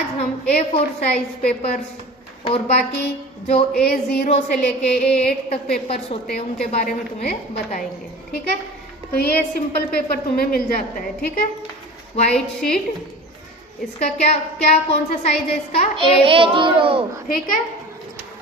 आज हम A4 size papers और बाकी जो A0 से लेके A8 तक पेपर्स होते हैं उनके बारे में तुम्हें बताएंगे। ठीक है, तो ये सिंपल पेपर तुम्हें मिल जाता है। ठीक है, व्हाइट शीट, इसका क्या कौन सा साइज है इसका? A4। ठीक है,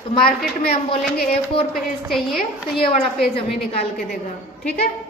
तो मार्केट में हम बोलेंगे A4 पेज चाहिए तो ये वाला पेज हमें निकाल के देगा। ठीक है,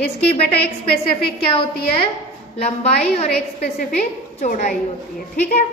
इसकी बेटा एक स्पेसिफिक क्या होती है? लंबाई, और एक स्पेसिफिक चौड़ाई होती है। ठीक है,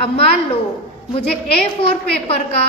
अब मान लो मुझे A4 पेपर का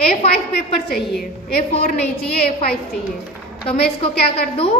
A5 पेपर चाहिए, A4 नहीं चाहिए, A5 चाहिए, तो मैं इसको क्या कर दूं?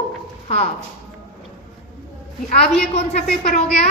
हाफ। अब ये कौन सा पेपर हो गया?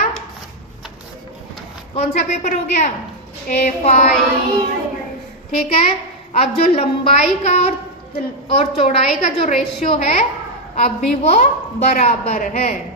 कौन सा पेपर हो गया? A5। ठीक है, अब जो लंबाई का और चौड़ाई का जो रेशियो है अब भी वो बराबर है।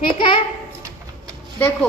ठीक है, देखो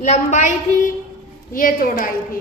लंबाई थी, ये चौड़ाई थी।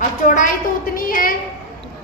अब चौड़ाई तो उतनी है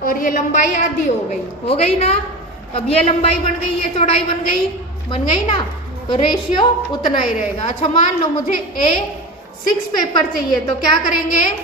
और ये लंबाई आधी हो गई ना। अब ये लंबाई बन गई, ये चौड़ाई बन गई ना, तो रेशियो उतना ही रहेगा। अच्छा, मान लो मुझे A6 पेपर चाहिए तो क्या करेंगे?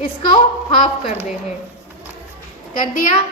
इसको हाफ कर देंगे। कर दिया।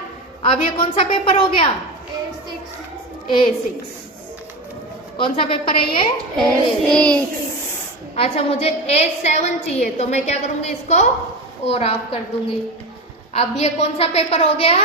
अब ये कौन सा पेपर हो गया? A6। कौन सा पेपर है ये? A6। अच्छा, मुझे A7 चाहिए तो मैं क्या करूंगी? इसको और हाफ कर दूंगी। अब ये कौन सा पेपर हो गया?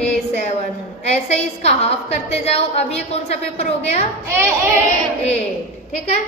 A7। ऐसे ही इसका हाफ करते जाओ। अब ये कौन सा पेपर हो गया? A8। ठीक है,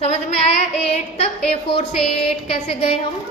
समझ में आया? A8 तक। A4 से A8 कैसे गए हम?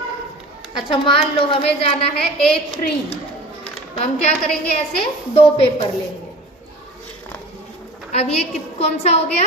अच्छा, मान लो हमें जाना है A3, तो हम क्या करेंगे? ऐसे दो पेपर लेंगे। अब ये कौन सा हो गया?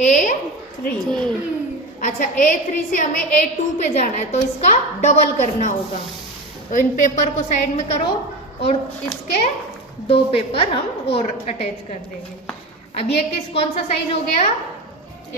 A3। अच्छा, A3 से हमें A2 पे जाना है तो इसका डबल करना होगा। तो इन पेपर को साइड में करो और इसके दो पेपर हम और अटैच कर देंगे। अब ये कौन सा साइज हो गया?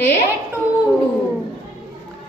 A2।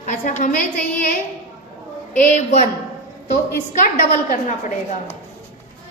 अच्छा, हमें चाहिए A1, तो इसका डबल करना पड़ेगा।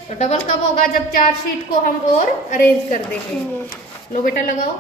तो डबल कब होगा? जब 4 शीट को हम और अरेंज कर देंगे। लो बेटा लगाओ,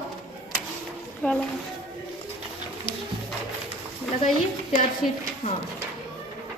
लगाइए 4 शीट। हाँ,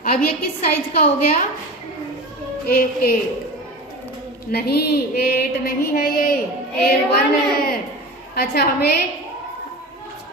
अब ये किस साइज का हो गया? A8 नहीं, A8 नहीं है, ये A1 है। अच्छा, हमें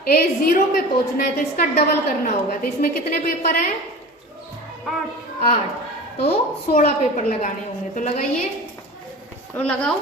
A0 पे पहुंचना है तो इसका डबल करना होगा। तो इसमें कितने पेपर हैं? 8। तो 16 पेपर लगाने होंगे। तो लगाइए, तो लगाओ।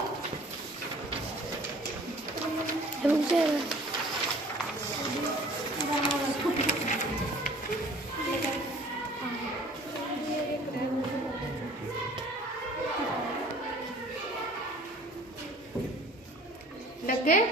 लग गए?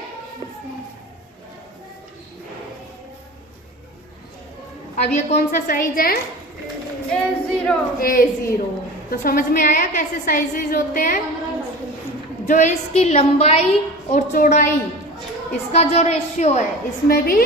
अब ये कौन सा साइज है? A0। तो समझ में आया कैसे साइजेज होते हैं? जो इसकी लंबाई और चौड़ाई, इसका जो रेशियो है इसमें भी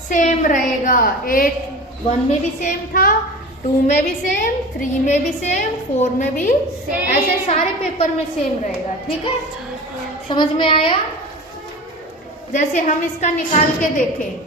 सेम रहेगा। 1 में भी सेम था, 2 में भी सेम, 3 में भी सेम, 4 में भी सेम। ऐसे सारे पेपर में सेम रहेगा। ठीक है, समझ में आया? जैसे हम इसका निकाल के देखें,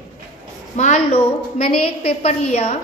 मान लो मैंने एक पेपर लिया,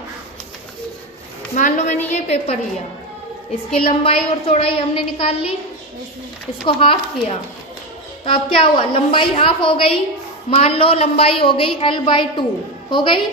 मान लो मैंने ये पेपर लिया, इसकी लंबाई और चौड़ाई हमने निकाल ली, इसको हाफ किया, तो अब क्या हुआ? लंबाई हाफ हो गई। मान लो लंबाई हो गई L/2 हो गई,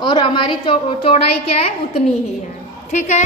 और हमारी चौड़ाई क्या है? उतनी ही है। ठीक है,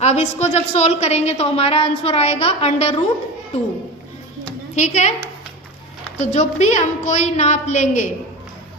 अब इसको जब सोल्व करेंगे तो हमारा आंसर आएगा √2। ठीक है, तो जब भी हम कोई नाप लेंगे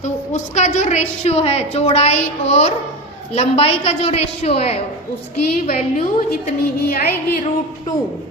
तो उसका जो रेशियो है, चौड़ाई और लंबाई का जो रेशियो है, उसकी वैल्यू इतनी ही आएगी, √2।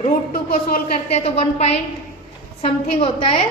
√2 को सोल्व करते हैं तो 1 पॉइंट समथिंग होता है,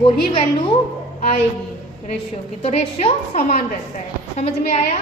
वही वैल्यू आएगी रेशियो की। तो रेशियो समान रहता है। समझ में आया?